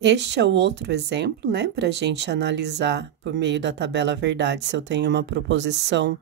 Este é o outro exemplo, né, para a gente analisar por meio da tabela verdade se eu tenho uma proposição,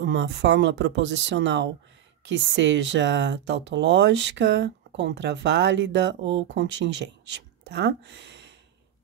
uma fórmula proposicional que seja tautológica, contraválida ou contingente, tá?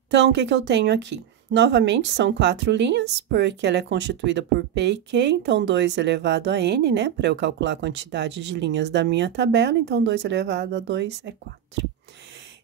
Então, o que eu tenho aqui? Novamente, são 4 linhas, porque ela é constituída por P e Q, então 2 elevado a N, né, para eu calcular a quantidade de linhas da minha tabela, então 2 elevado a 2 é 4.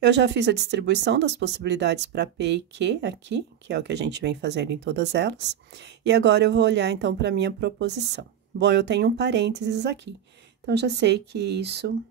Eu já fiz a distribuição das possibilidades para P e Q aqui, que é o que a gente vem fazendo em todas elas. E agora eu vou olhar, então, para a minha proposição. Bom, eu tenho um parênteses aqui, então já sei que isso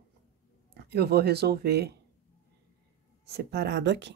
eu vou resolver separado aqui.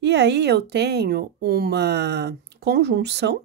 E aí, eu tenho uma conjunção,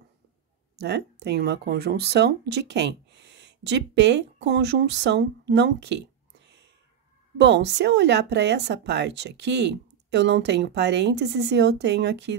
né? Tenho uma conjunção de quem? De P conjunção não Q. Bom, se eu olhar para essa parte aqui, eu não tenho parênteses e eu tenho aqui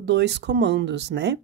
dois comandos, né?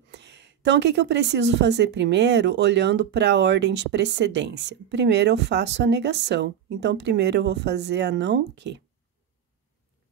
Então, o que eu preciso fazer primeiro, olhando para a ordem de precedência? Primeiro, eu faço a negação. Então, primeiro, eu vou fazer a não Q.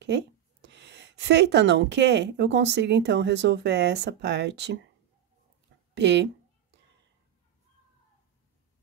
Ok? Feita a não Q, eu consigo, então, resolver essa parte P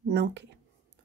não Q.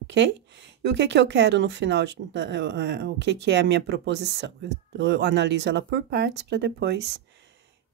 Ok? E o que eu quero no final, o que é a minha proposição? Eu analiso ela por partes para depois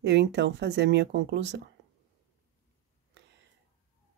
eu, então, fazer a minha conclusão.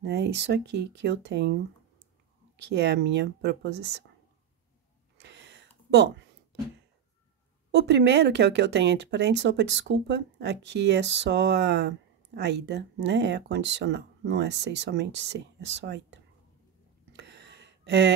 É isso aqui que eu tenho, que é a minha proposição. Bom, o primeiro, que é o que eu tenho entre parênteses, opa, desculpa, aqui é só a ida, né? É a condicional, não é C, somente C, é só a ida.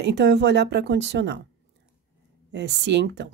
Então, eu vou olhar para a condicional. Se então.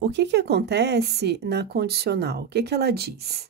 O que acontece na condicional? O que ela diz?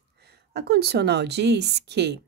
A condicional diz que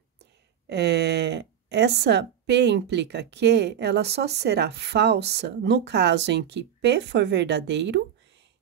essa P implica que ela só será falsa no caso em que P for verdadeiro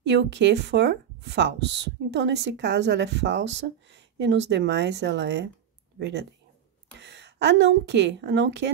e o Q for falso. Então, nesse caso, ela é falsa e nos demais ela é verdadeira. A não Q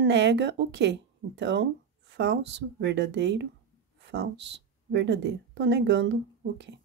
nega o Q. Então, falso, verdadeiro, falso, verdadeiro. Tô negando o Q.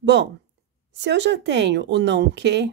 Bom, se eu já tenho o não Q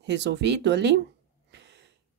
resolvido ali,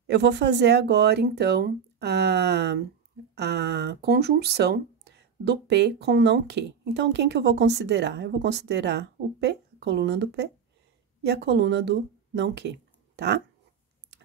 eu vou fazer agora, então, a conjunção do P com não Q. Então, quem que eu vou considerar? Eu vou considerar o P, a coluna do P, e a coluna do não Q, tá?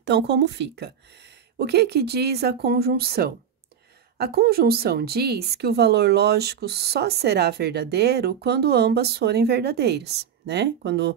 Então, como fica? O que diz a conjunção? A conjunção diz que o valor lógico só será verdadeiro quando ambas forem verdadeiras, né? Quando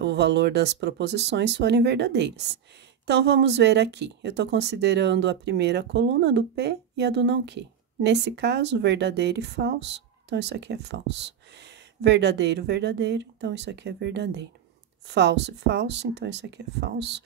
o valor das proposições forem verdadeiras. Então, vamos ver aqui. Eu estou considerando a primeira coluna do P e a do não Q. Nesse caso, verdadeiro e falso, então isso aqui é falso. Verdadeiro, verdadeiro, então isso aqui é verdadeiro. Falso e falso, então isso aqui é falso.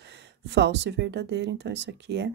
Falso e verdadeiro, então isso aqui é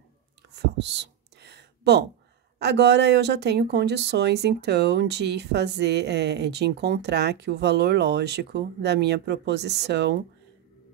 falso. Bom, agora eu já tenho condições, então, de fazer, de encontrar que o valor lógico da minha proposição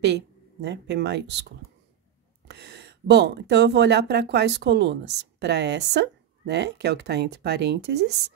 P, né, P maiúsculo. Bom, então, eu vou olhar para quais colunas? Para essa, né, que é o que está entre parênteses,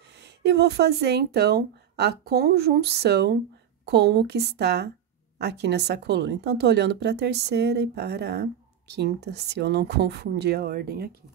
e vou fazer, então, a conjunção com o que está aqui nessa coluna. Então, tô olhando para a terceira e para a quinta, se eu não confundir a ordem aqui.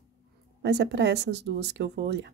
Mas é para essas duas que eu vou olhar.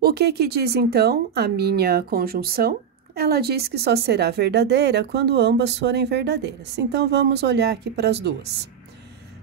O que diz, então, a minha conjunção? Ela diz que só será verdadeira quando ambas forem verdadeiras. Então, vamos olhar aqui para as duas.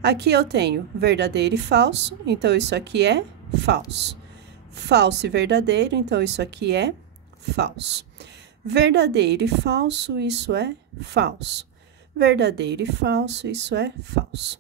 Aqui eu tenho verdadeiro e falso, então isso aqui é falso. Falso e verdadeiro, então isso aqui é falso. Verdadeiro e falso, isso é falso. Verdadeiro e falso, isso é falso.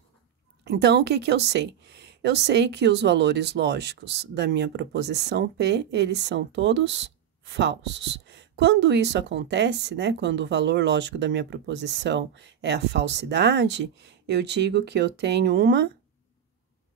Então, o que eu sei? Eu sei que os valores lógicos da minha proposição P, eles são todos falsos. Quando isso acontece, né, quando o valor lógico da minha proposição é a falsidade, eu digo que eu tenho uma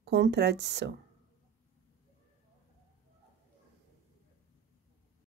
contradição.